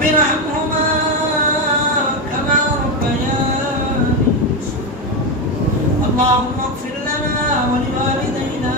رب ارحمهما كما ربياني صغيرا اللهم اغفر لنا ولوالدينا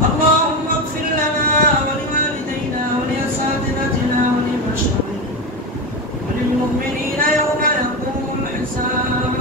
اللهم اغفر لنا ولوالدينا ولأساتذتنا ولمشايخنا وللمؤمنين يوم يقوم الحساب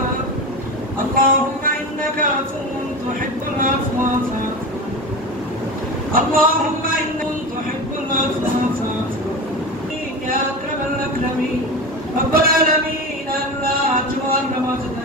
اللهم إنك عفو تحب العفو فاعف اللهم إنك تحب العفو فاعف يا أكرم الأكرمين رب العالمين الله جوار نمازنا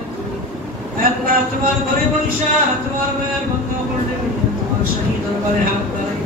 الله তোমার ঘরে বৈশা তোমার মায়ের বন্ধ করলে তোমার শহীদ দরবারে হাত বাড়াই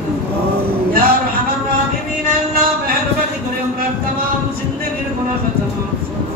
ইয়া আরহামার রাহিমিন আল্লাহ মেহেরবানি করে আমরা तमाम জিন্দেগীর গুনাহ খাতা মাফ করো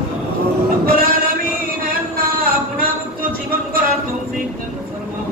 রব্বুল আলামিন আল্লাহ গুনাহ মুক্ত জীবন করার তৌফিক দান ফরমাও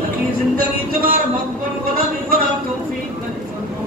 তাকি জিন্দেগি তোমার মকবুল গোলামি করার তৌফিক দান ফরমাও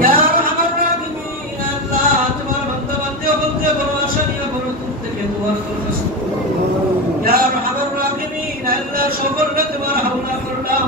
ইয়া আরহামার রাহিমিন আল্লাহ তোমার বান্দা বান্দে বলতে বড় আশা নিয়ে বড় দূর থেকে দোয়া করতেছি ইয়া আরহামার রাহিমিন আল্লাহ সকলকে তোমার হাওলা করলাম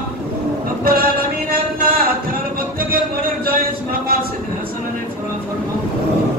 রব্বুল আলামিন আল্লাহ তার প্রত্যেকের মনের জায়েজ মাকাসিদ হাসানানে ফরমাও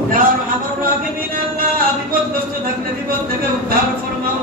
ইয়া আরহামার রাহিমিন আল্লাহ বিপদগ্রস্ত থাকলে বিপদ থেকে উদ্ধার ফরমাও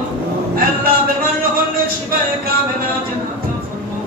আল্লাহ বেমারি হলে শিফায়ে কামিলা জান্নাত ফরমাও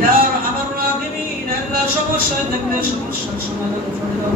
ইয়া আরহামার রাহিমিন আল্লাহ সমস্যা থাকলে সমস্যার সমাধান ফরমাও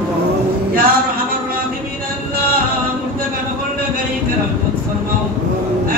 ইয়া আরহামার রাহিমিন আল্লাহ মুর্দাগান হলে গায়িকে রহমত ফরমাও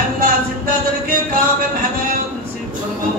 আল্লাহ জিন্দাদেরকে কামিল হেদায়েত নসিব ফরমাও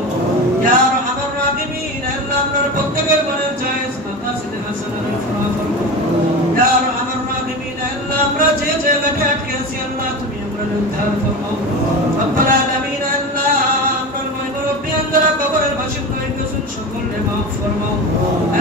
ইয়া আরহামার রাহিমিন আল্লাহ আপনার প্রত্যেকের মনের জায়েজ মাকাসিদ হাসানানে ফরমাও ইয়া আরহামার রাহিমিন আল্লাহ আমরা যে জায়গায় আটকে আছি আল্লাহ তুমি আমাদের উদ্ধার ফরমাও রব্বুল আলামিন আল্লাহ আপনার মুরব্বিয়ান যারা কবরের বাসিন্দা হয়েছেন সকলকে মাফ ফরমাও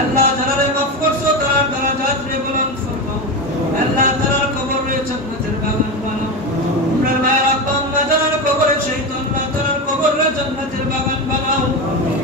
আল্লাহ যারা মাফ করছো তার দরজাত রে বুলন্দ ফরমাও আল্লাহ তার কবরে জান্নাতের বাগান বানাও আপনার মায়ের আব্বা আম্মা যারা কবরে শহীদ আল্লাহ তার কবরে জান্নাতের বাগান বানাও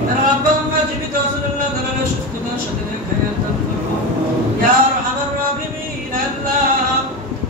তার আব্বা আম্মা জীবিত আছেন আল্লাহ তার সুস্থতার সাথে হায়াত দান ফরমাও ইয়া আরহামার রাহিমিন আল্লাহ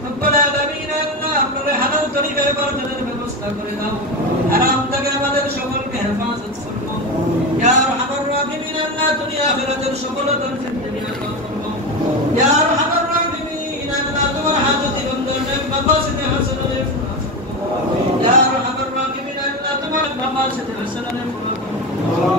রব্বুল আলামিন আল্লাহ আপনার হালাল তরিকায় বরকতের ব্যবস্থা করে দাও হারাম থেকে আমাদের সকলকে হেফাজত ফরমাও ইয়া আরহামার রাহিমিন আল্লাহ দুনিয়া আখিরাতের সফলতার ক্ষেত্রে নিয়াত ফরমাও ইয়া আরহামার রাহিমিন আল্লাহ তোমার হাজতে বন্দরের মাকাসিদে হাসানানে ফরমাও ইয়া আরহামার রাহিমিন আল্লাহ তোমার মাকাসিদে হাসানানে ফরমাও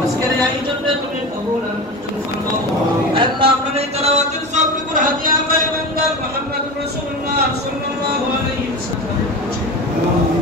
আজকের এই আয়োজনে তুমি কবুল আর মঞ্জুর ফরমাও আল্লাহ আপনার এই তেলাওয়াতের সওয়াবের উপর হাদিয়া আমায় বান্দার মুহাম্মদুর রাসূলুল্লাহ সাল্লাল্লাহু আলাইহি ওয়াসাল্লাম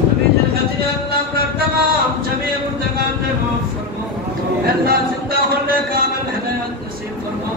নবীজির খাতিরে আল্লাহ আপনার तमाम জমি মুর্দাগানকে মাফ ফরমাও আল্লাহ জিন্দা হলে কামিল হেদায়েত নসিব ফরমাও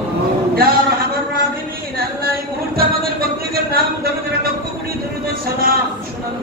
ইয়া আরহামার রাহিমিন আল্লাহ এই মুহূর্তে আমাদের প্রত্যেকের নাম ধরে লক্ষ কোটি দরুদ ও সালাম শোনানো